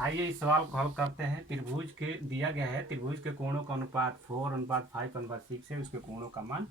आइए इस सवाल को हल करते हैं। त्रिभुज के दिया गया है, त्रिभुज के कोणों का अनुपात 4:5:6 है, उसके कोणों का मान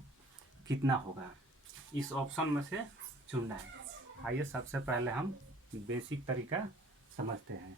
कितना होगा, इस ऑप्शन में से चुनना है। आइए सबसे पहले हम बेसिक तरीका समझते हैं।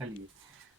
चलिए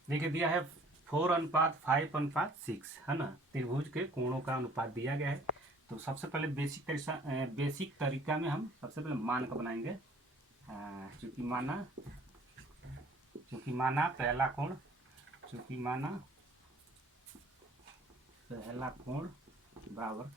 देखिए, दिया है 4:5:6 है ना। त्रिभुज के कोणों का अनुपात दिया गया है। तो सबसे पहले बेसिक तरीका में हम सबसे पहले मान का बनाएंगे। चूँकि माना पहला कोण, चूँकि माना पहला कोण बराबर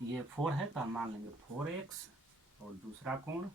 ये 4 है तो हम मान लेंगे 4x, और दूसरा कोण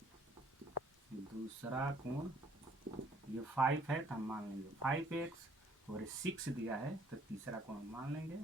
ये 5 है तो हम मान लेंगे 5x, और 6 दिया है तो तीसरा कोण हम मान लेंगे,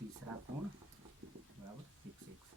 तीसरा कोण बराबर 6x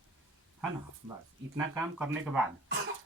है ना। बस इतना काम करने के बाद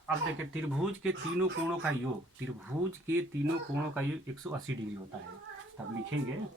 अब देखिए, त्रिभुज के तीनों कोणों का योग, त्रिभुज के तीनों कोणों का योग 180 डिग्री होता है। तब लिखेंगे,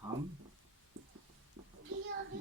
हम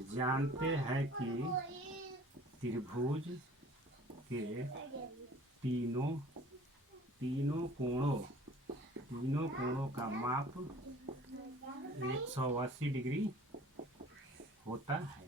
जानते हैं कि त्रिभुज के तीनों कोणों का माप 180 डिग्री होता है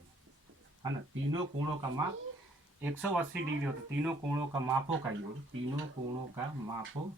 ना। तीनों कोणों का माप 180 डिग्री होता है। तीनों कोणों का मापों का योग, तीनों कोणों का मापों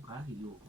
का योग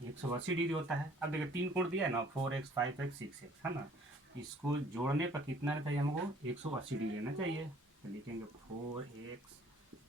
180 डिग्री होता है। अब देखिए, तीन कोण दिया है ना, 4x 5x 6x है ना। इसको जोड़ने पर कितना चाहिए हमको, 180 डिग्री रहना चाहिए। तो लिखेंगे 4x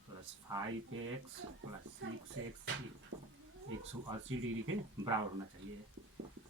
+ 5x + 6x 180 डिग्री के बराबर होना चाहिए।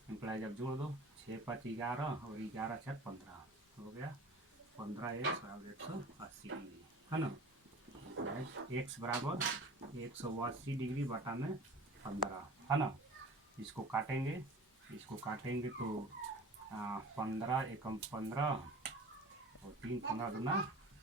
इम्प्लाई जब जोड़ दो, 6 × 5 = 11 और 11 × 6 = 15 हो गया। 15x बराबर 180 डिग्री है ना। x बराबर 180 डिग्री बटा में 15 है ना। इसको काटेंगे तो 15 एकम 15 और 3 15 दूना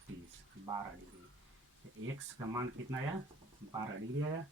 30, 12 डिग्री। एक्स का मान कितना आया, 12 डिग्री आया।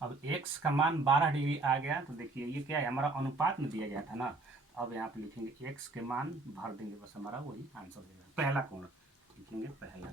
अब x का मान 12 डिग्री आ गया तो देखिए ये क्या है, हमारा अनुपात में दिया गया था ना। अब यहाँ पे लिखेंगे x के मान भर देंगे, बस हमारा वही आंसर देगा। पहला कोण लिखेंगे, पहला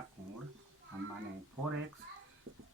कोण हम माने 4x,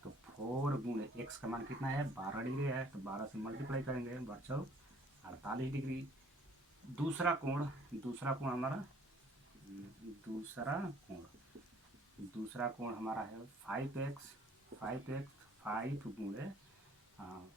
तो 4 × x का मान कितना है, 12 डिग्री है, तो 12 से मल्टीप्लाई करेंगे, 48 डिग्री। दूसरा कोण हमारा दूसरा कोण हमारा है 5x 5 ×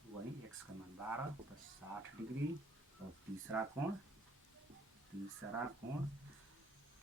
वही x का मान 12 तो 60 डिग्री। और तीसरा कोण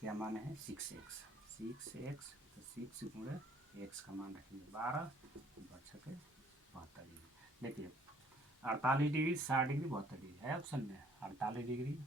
क्या मान है, 6x तो 6 × x का मान रखेंगे 12 तो 72 डिग्री। देखिए 48 डिग्री 60 डिग्री 72 डिग्री है ऑप्शन में, 48 डिग्री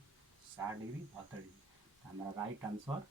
60 डिग्री 72 डिग्री। तो हमारा राइट आंसर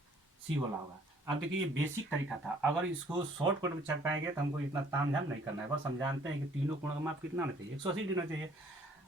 सी वाला होगा। अब देखिए, ये बेसिक तरीका था। अगर इसको शॉर्टकट में चल पाएंगे तो हमको इतना तामझाम नहीं करना है। बस हम जानते हैं कि तीनों कोणों का माप कितना होना चाहिए, 180 डिग्री होना चाहिए।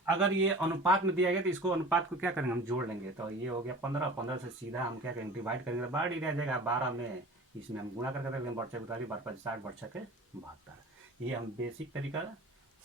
अगर ये अनुपात में दिया गया तो इसको अनुपात को क्या करेंगे, हम जोड़ लेंगे। तो ये हो गया 15 से सीधा हम क्या करेंगे, डिवाइड करेंगे, 12 डिग्री आ जाएगा। 12 में इसमें हम गुणा करके रख देंगे, 12 12 5 60 72 72। ये हम बेसिक तरीका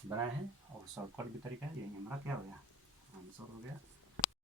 बनाए हैं, और शॉर्टकट भी तरीका है। यही हमारा क्या हो गया, आंसर हो गया।